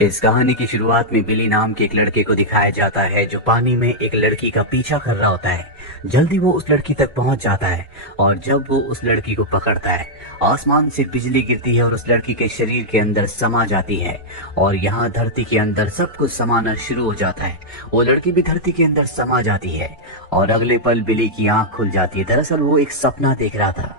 इस कहानी की शुरुआत में बिली नाम के एक लड़के को दिखाया जाता है जो पानी में एक लड़की का पीछा कर रहा होता है। जल्दी वो उस लड़की तक पहुंच जाता है और जब वो उस लड़की को पकड़ता है, आसमान से बिजली गिरती है और उस लड़की के शरीर के अंदर समा जाती है और यहाँ धरती के अंदर सब कुछ समाना शुरू हो जाता है। वो लड़की भी धरती के अंदर समा जाती है और अगले पल बिली की आंख खुल जाती है। दरअसल वो एक सपना देख रहा था।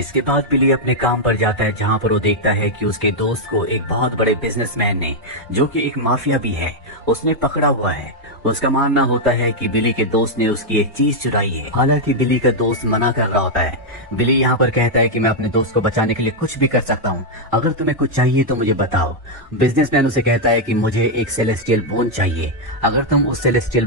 इसके बाद बिली अपने काम पर जाता है जहाँ पर वो देखता है कि उसके दोस्त को एक बहुत बड़े बिजनेसमैन ने, जो कि एक माफिया भी है, उसने पकड़ा हुआ है। उसका मानना होता है कि बिली के दोस्त ने उसकी एक चीज चुराई है। हालांकि बिली का दोस्त मना कर रहा होता है। बिली यहाँ पर कहता है कि मैं अपने दोस्त को बचाने के लिए कुछ भी कर सकता हूँ, अगर तुम्हें कुछ चाहिए तो मुझे बताओ। बिजनेसमैन उसे कहता है कि मुझे एक सेलेस्टियल बोन चाहिए, अगर तुम उस सेलेस्टियल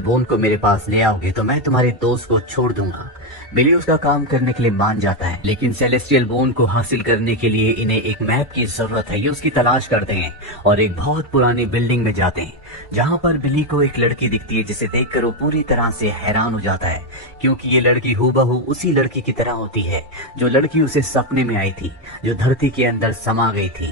बोन को मेरे पास ले आओगे तो मैं तुम्हारे दोस्त को छोड़ दूंगा। बिली उसका काम करने के लिए मान जाता है, लेकिन सेलेस्टियल बोन को हासिल करने के लिए इन्हें एक मैप की जरूरत है। ये उसकी तलाश करते हैं और एक बहुत पुरानी बिल्डिंग में जाते हैं जहाँ पर बिली को एक लड़की दिखती है जिसे देखकर वो पूरी तरह से हैरान हो जाता है, क्योंकि ये लड़की हूबहू उसी लड़की की तरह होती है जो लड़की उसे सपने में आई थी, जो धरती के अंदर समा गई थी।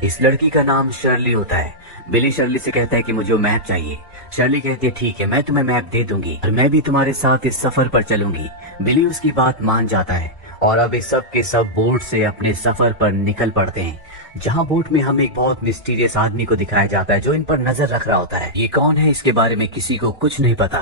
इस लड़की का नाम शर्ली होता है। बिली शर्ली से कहता है कि मुझे वो मैप चाहिए। शर्ली कहती है ठीक है, मैं तुम्हें मैप दे दूंगी और मैं भी तुम्हारे साथ इस सफर पर चलूंगी। बिली उसकी बात मान जाता है और अब इस सब के सब बोट से अपने सफर पर निकल पड़ते हैं, जहाँ बोट में हमें एक बहुत मिस्टीरियस आदमी को दिखाया जाता है जो इन पर नजर रख रहा होता है। ये कौन है इसके बारे में किसी को कुछ नहीं पता।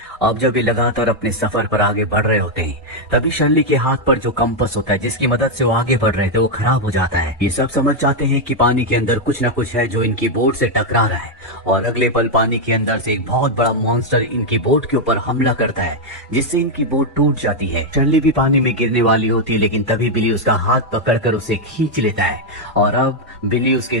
अब जब ये लगातार अपने सफर पर आगे बढ़ रहे होते हैं, तभी शर्ली के हाथ पर जो कंपास होता है जिसकी मदद से वो आगे बढ़ रहे थे, वो खराब हो जाता है। ये सब समझ जाते हैं कि पानी के अंदर कुछ न कुछ है जो इनकी बोट से टकरा रहा है और अगले पल पानी के अंदर से एक बहुत बड़ा मॉन्स्टर इनकी बोट के ऊपर हमला करता है, जिससे इनकी बोट टूट जाती है। शर्ली भी पानी में गिरने वाली होती है, लेकिन तभी बिली उसका हाथ पकड़कर उसे खींच लेता है और अब बिली, उसके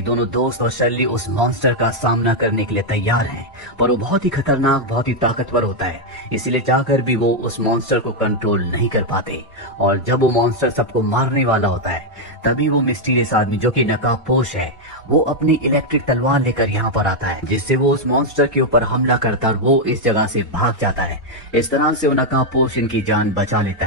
दोनों दोस्त और शर्ली उस मॉन्स्टर का सामना करने के लिए तैयार हैं। पर वो बहुत ही खतरनाक, बहुत ही ताकतवर होता है, इसलिए चाहकर भी वो उस मॉन्स्टर को कंट्रोल नहीं कर पाते। और जब वो मॉन्स्टर सबको मारने वाला होता है, तभी वो मिस्टीरियस आदमी जो कि नकाबपोश है, वो अपनी इलेक्ट्रिक तलवार लेकर यहाँ पर आता है, जिससे वो उस मॉन्स्टर के ऊपर हमला करता है और वो इस जगह से भाग जाता है। इस तरह से वो नकाबपोश इनकी जान बचा लेता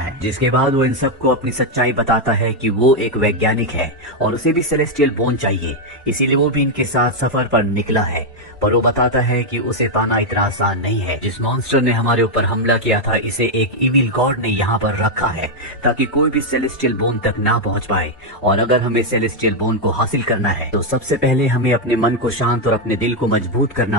है, जिसके बाद वो इन सबको अपनी सच्चाई बताता है कि वो एक वैज्ञानिक है और उसे भी सेलेस्टियल बोन चाहिए, इसीलिए वो भी इनके साथ सफर पर निकला है। पर वो बताता है कि उसे पाना इतना आसान नहीं है। जिस मॉन्स्टर ने हमारे ऊपर हमला किया था, इसे एक इविल गॉड ने यहाँ पर रखा है ताकि कोई भी सेलेस्टियल बोन तक ना पहुंच पाए। और अगर हमें सेलेस्टियल बोन को हासिल करना है तो सबसे पहले हमें अपने मन को शांत और अपने दिल को मजबूत करना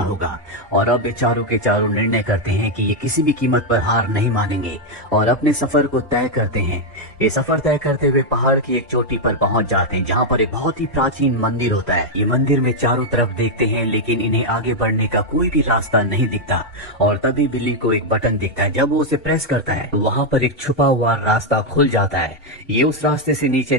होगा। और अब ये चारों के चारों निर्णय करते हैं कि ये किसी भी कीमत पर हार नहीं मानेंगे और अपने सफर को तय करते हैं। ये सफर तय करते हुए पहाड़ की एक चोटी पर पहुंच जाते हैं, जहाँ पर एक बहुत ही प्राचीन मंदिर होता है। ये मंदिर में चारों तरफ देखते हैं, लेकिन इन्हें आगे बढ़ने का कोई भी रास्ता नहीं दिखता। और तभी बिली को एक बटन दिखता है। जब वो उसे प्रेस करता है तो वहाँ पर एक छुपा हुआ रास्ता खुल जाता है। ये उस रास्ते से नीचे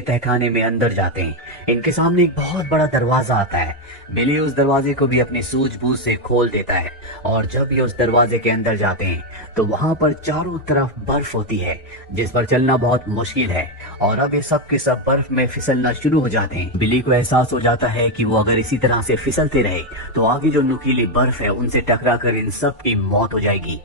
तहखाने में अंदर जाते हैं। इनके सामने एक बहुत बड़ा दरवाजा आता है। बिली उस दरवाजे को भी अपनी सूझबूझ से खोल देता है और जब ये उस दरवाजे के अंदर जाते हैं तो वहाँ पर चारों तरफ बर्फ होती है, जिस पर चलना बहुत मुश्किल है। और अब ये सब के सब बर्फ में फिसलना शुरू हो जाते हैं। बिली को एहसास हो जाता है कि वो अगर इसी तरह से फिसलते रहे तो आगे जो नुकीली बर्फ है उनसे टकराकर इन सब की मौत हो जाएगी।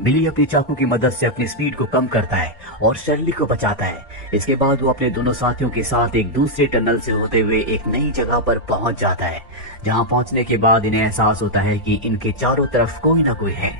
बिली अपनी चाकू की मदद से अपनी स्पीड को कम करता है और शर्ली को बचाता है। इसके बाद वो अपने दोनों साथियों के साथ एक दूसरे टनल से होते हुए एक नई जगह पर पहुंच जाता है, जहां पहुंचने के बाद इन्हें एहसास होता है कि इनके चारों तरफ कोई ना कोई है।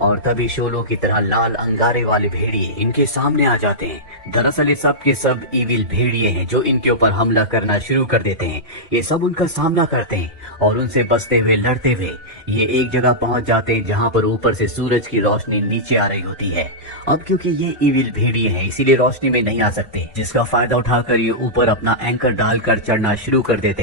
और तभी शोलों की तरह लाल अंगारे वाले भेड़िए इनके सामने आ जाते हैं। दरअसल ये सब के सब इविल भेड़िए हैं जो इनके ऊपर हमला करना शुरू कर देते हैं। ये सब उनका सामना करते हैं और उनसे बचते हुए, लड़ते हुए ये एक जगह पहुंच जाते हैं जहां पर ऊपर से सूरज की रोशनी नीचे आ रही होती है। अब क्योंकि ये इविल भेड़िए हैं, इसीलिए रोशनी में नहीं आ सकते, जिसका फायदा उठाकर ये ऊपर अपना एंकर डालकर चढ़ना शुरू कर देते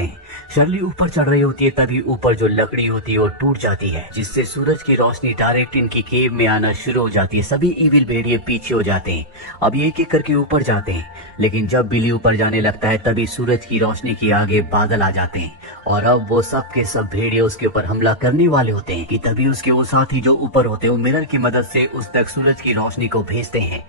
हैं। शर्ली ऊपर चढ़ रही होती है, तभी ऊपर जो लकड़ी होती है वो टूट जाती है, जिससे सूरज की रोशनी डायरेक्ट इनकी केव में आना शुरू हो जाती है। सभी इविल भेड़िए पीछे हो जाते हैं। अब ये एक एक करके ऊपर जाते हैं, लेकिन जब बिली ऊपर जाने लगता है तभी सूरज की रोशनी के आगे बादल आ जाते हैं और अब वो सब के सब भेड़िए उसके ऊपर हमला करने वाले होते हैं कि तभी उसके वो साथी जो ऊपर होते हैं वो मिरर की मदद से उस तक सूरज की रोशनी को भेजते हैं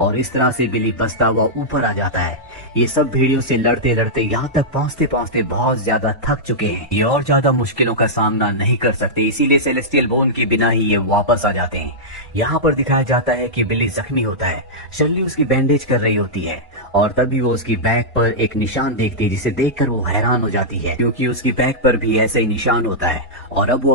और इस तरह से बिली बचता हुआ ऊपर आ जाता है। ये सब भेड़ियों से लड़ते लड़ते यहाँ तक पहुँचते पहुँचते बहुत ज्यादा थक चुके हैं। ये और ज्यादा मुश्किलों का सामना नहीं कर सकते, इसीलिए सेलेस्टियल बोन के बिना ही ये वापस आ जाते हैं। यहाँ पर दिखाया जाता है कि बिली जख्मी होता है। शर्ली उसकी बैंडेज कर रही होती है और तभी वो उसकी बैक पर एक निशान देखती है, जिसे देखकर वो हैरान हो जाती है, क्योंकि उसकी बैक पर भी ऐसा ही निशान होता है। और अब वो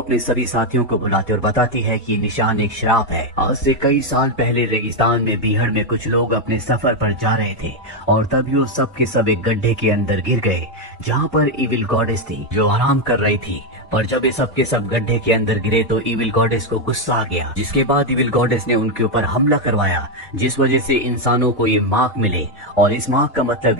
अपने सभी साथियों को बुलाते और बताती है कि ये निशान एक श्राप है। आज से कई साल पहले रेगिस्तान में बीहड़ में कुछ लोग अपने सफर पर जा रहे थे और तभी वो सब के सब एक गड्ढे के अंदर गिर गए जहाँ पर इविल गॉडेस थी जो आराम कर रही थी। पर जब ये सब के सब गड्ढे के अंदर गिरे तो इविल गॉडेस को गुस्सा आ गया, जिसके बाद इविल गॉडेस ने उनके ऊपर हमला करवाया, जिस वजह से इंसानों को ये मार्क मिले। और इस मार्क का मतलब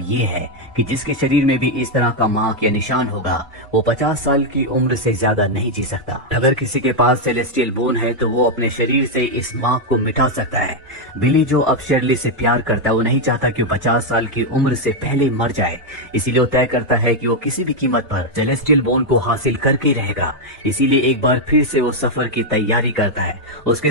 ये है कि जिसके शरीर में भी इस तरह का मार्क या निशान होगा वो 50 साल की उम्र से ज्यादा नहीं जी सकता। अगर किसी के पास सेलेस्टियल बोन है तो वो अपने शरीर से इस मार्क को मिटा सकता है। बिली जो अब शर्ली से प्यार करता है वो नहीं चाहता कि वो 50 साल की उम्र से पहले मर जाए, इसीलिए वो तय करता है कि वो किसी भी कीमत पर सेलेस्टियल बोन को हासिल करके रहेगा। इसीलिए एक बार फिर से वो सफर की तैयारी करता है। उसके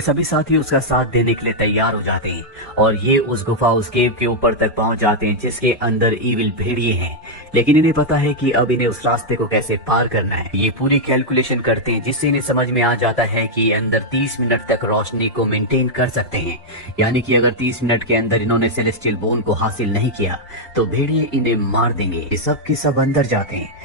सभी साथी उसका साथ देने के लिए तैयार हो जाते हैं और ये उस गुफा उस केव के ऊपर तक पहुंच जाते हैं जिसके अंदर इविल भेड़िए हैं। लेकिन इन्हें पता है कि अब इन्हें उस रास्ते को कैसे पार करना है। ये पूरी कैलकुलेशन करते हैं जिससे इन्हें समझ में आ जाता है कि ये अंदर 30 मिनट तक रोशनी को मेंटेन कर सकते हैं। यानी कि अगर 30 मिनट के अंदर इन्होंने सेलेस्टियल बोन को हासिल नहीं किया तो भेड़िए इन्हें मार देंगे। ये सब के सब अंदर जाते हैं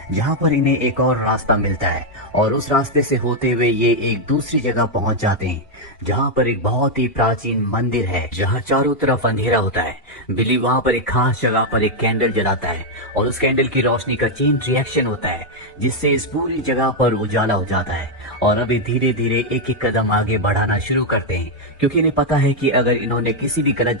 जहाँ पर इन्हें एक और रास्ता मिलता है और उस रास्ते से होते हुए ये एक दूसरी जगह पहुंच जाते हैं जहाँ पर एक बहुत ही प्राचीन मंदिर है जहाँ चारों तरफ अंधेरा होता है। बिली वहाँ पर एक खास जगह पर एक कैंडल जलाता है और उस कैंडल की रोशनी का चेन रिएक्शन होता है जिससे इस पूरी जगह पर उजाला हो जाता है। और अभी धीरे धीरे एक एक कदम आगे बढ़ाना शुरू करते हैं क्योंकि इन्हें पता है कि अगर इन्होंने किसी भी गलत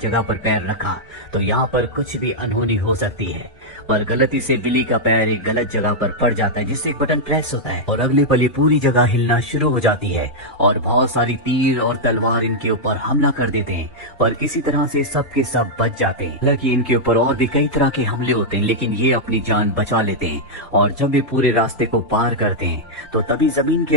जगह पर पैर रखा तो यहाँ पर कुछ भी अनहोनी हो सकती है। पर गलती से बिली का पैर एक गलत जगह पर पड़ जाता है जिससे एक बटन प्रेस होता है और अगले पल ये पूरी जगह हिलना शुरू हो जाती है और बहुत सारी तीर और तलवार इनके ऊपर हमला कर देते हैं। पर किसी तरह से सब के सब बच जाते हैं। हालांकि इनके ऊपर और भी कई तरह के हमले होते हैं लेकिन ये अपनी जान बचा लेते हैं। और जब ये पूरे रास्ते को पार करते हैं तो तभी जमीन के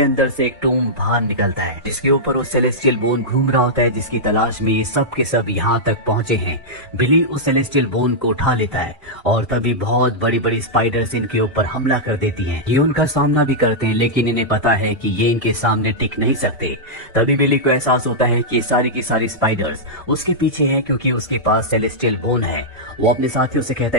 अंदर से एक टूम बाहर निकलता है जिसके ऊपर वो सेलेस्टियल बोन घूम रहा होता है जिसकी तलाश में ये सब के सब यहाँ तक पहुंचे हैं। बिली उस सेलेस्टियल बोन को उठा लेता है और तभी बहुत बड़ी बड़ी स्पाइडर्स इनके ऊपर हमला कर देती हैं। ये उनका सामना भी करते हैं लेकिन इन्हें पता है कि ये इनके सामने टिक नहीं सकते। तभी बिली को एहसास होता है कि सारी की सारी स्पाइडर्स उसके पीछे हैं क्योंकि उसके पास सेलेस्टियल बोन है। वो अपने साथियों से कहता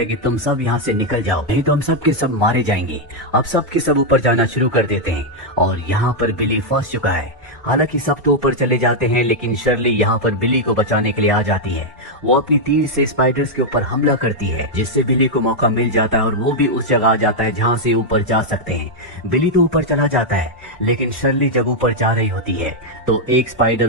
है कि तुम सब यहाँ से निकल जाओ नहीं तो हम सब के सब मारे जाएंगे। अब सब के सब ऊपर जाना शुरू कर देते हैं और यहाँ पर बिली फंस चुका है। हालांकि सब तो ऊपर चले जाते हैं लेकिन शर्ली यहाँ पर बिली को बचाने के लिए आ जाती है। वो अपनी तीर से स्पाइडर्स के ऊपर हमला करती है जिससे बिली को मौका मिल जाता है और वो भी उस जगह आ जाता है जहाँ से ऊपर जा सकते हैं। बिली तो ऊपर चला जाता है लेकिन शर्ली जब ऊपर जा रही होती है तो एक स्पाइडर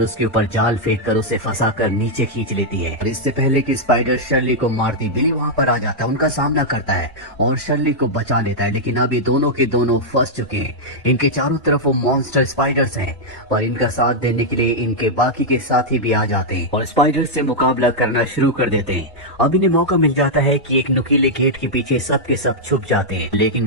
उसके ऊपर जाल फेंक कर उसे फंसा कर नीचे खींच लेती है। और इससे पहले कि स्पाइडर शर्ली को मारती बिली वहाँ पर आ जाता है, उनका सामना करता है और शर्ली को बचा लेता है। लेकिन अब ये दोनों के दोनों फंस चुके हैं। इनके चारों तरफ वो मॉन्स्टर स्पाइडर्स हैं और इनका साथ देने के लिए इनके बाकी के साथी भी आ जाते हैं और स्पाइडर से मुकाबला करना शुरू कर देते हैं। अब इन्हें मौका मिल जाता है कि एक नुकीले गेट के पीछे सब के सब छुप जाते हैं लेकिन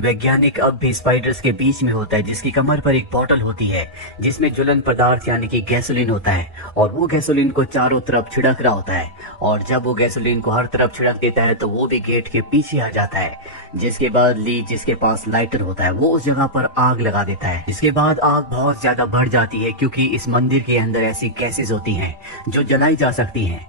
वैज्ञानिक अब भी स्पाइडर्स के बीच में होता है जिसकी कमर पर एक बॉटल होती है जिसमें ज्वलन पदार्थ यानी कि गैसोलीन होता है और वो गैसोलीन को चारों तरफ छिड़क रहा होता है। और जब वो गैसोलीन को हर तरफ छिड़क देता है तो वो भी गेट के पीछे आ जाता है। जिसके बाद ली जिसके पास लाइटर होता है वो उस जगह पर आग लगा देता है। जिसके बाद आग बहुत ज्यादा बढ़ जाती है क्योंकि इस मंदिर के अंदर ऐसी गैसेस होती हैं जो जलाई जा सकती हैं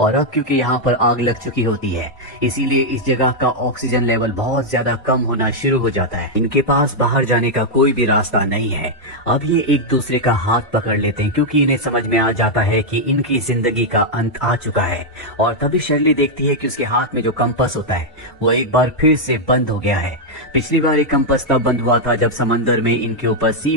और अब क्योंकि यहाँ पर आग लग चुकी होती है इसीलिए इस जगह का ऑक्सीजन लेवल बहुत ज्यादा कम होना शुरू हो जाता है। इनके पास बाहर जाने का कोई भी रास्ता नहीं है। अब ये एक दूसरे का हाथ पकड़ लेते हैं क्योंकि इन्हें समझ में आ जाता है कि इनकी जिंदगी का अंत आ चुका है। और तभी शर्ली देखती है कि उसके हाथ में जो कंपास होता है वो एक बार फिर से बंद हो गया है। पिछली बार एक कंपास तब बंद हुआ था जब समंदर में इनके ऊपर सी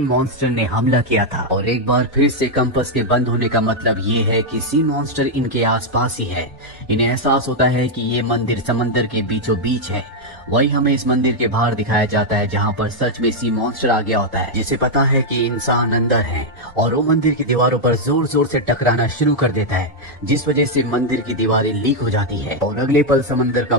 मॉन्स्टर ने हमला किया था और एक बार फिर से कंपास के बंद होने का मतलब ये है कि सी मॉन्स्टर इनके आसपास ही है। इन्हें एहसास होता है कि ये मंदिर समंदर के बीचों बीच है। वही हमें इस मंदिर के बाहर दिखाया जाता है जहाँ पर सच में सी मॉन्स्टर आ गया होता है जिसे पता है कि इंसान अंदर है और वो मंदिर की दीवारों पर जोर जोर से टकराना शुरू कर देता है जिस वजह से मंदिर की दीवारें लीक हो जाती है और अगले पल समंदर का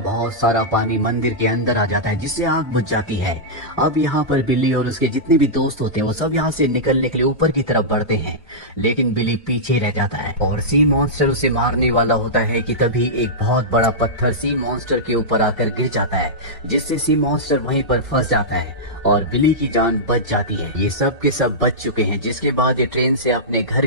बहुत सारा पानी मंदिर के अंदर आ जाता है जिससे आग बुझ जाती है। अब यहाँ पर बिल्ली और उसके जितने भी दोस्त होते हैं वो सब यहाँ से निकलने के लिए ऊपर की तरफ बढ़ते हैं लेकिन बिल्ली पीछे रह जाता है और सी मॉन्स्टर उसे मारने वाला होता है कि तभी एक बहुत बड़ा पत्थर सी मॉन्स्टर के ऊपर आकर गिर जाता है जिससे सी मॉन्स्टर वहीं पर फंस जाता है और बिली की जान बच जाती है। ये सब के सब बच चुके हैं जिसके बाद ये ट्रेन से अपने घर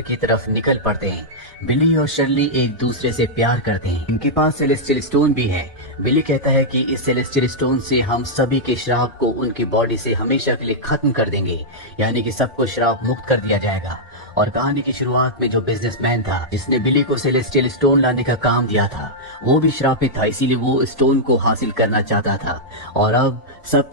की तरफ निकल पड़ते हैं। बिली और शर्ली एक दूसरे से प्यार करते हैं। इनके पास सेलेस्टियल स्टोन भी है। बिली कहता है कि इस सेलेस्टियल स्टोन से हम सभी के श्राप को उनकी बॉडी से हमेशा के लिए खत्म कर देंगे यानी कि सबको श्राप मुक्त कर दिया जाएगा। और कहानी की शुरुआत में जो बिजनेसमैन था जिसने बिली को सेलेस्टियल स्टोन लाने का काम दिया था, वो भी श्रापित था, इसीलिए वो स्टोन को हासिल करना चाहता था और अब सब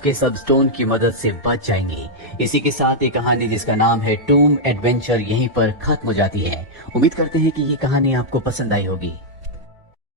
के सब स्टोन की मदद से बच जाएंगे। इसी के साथ ये कहानी जिसका नाम है टूम एडवेंचर यहीं पर खत्म हो जाती है। उम्मीद करते हैं कि ये कहानी आपको पसंद आई होगी।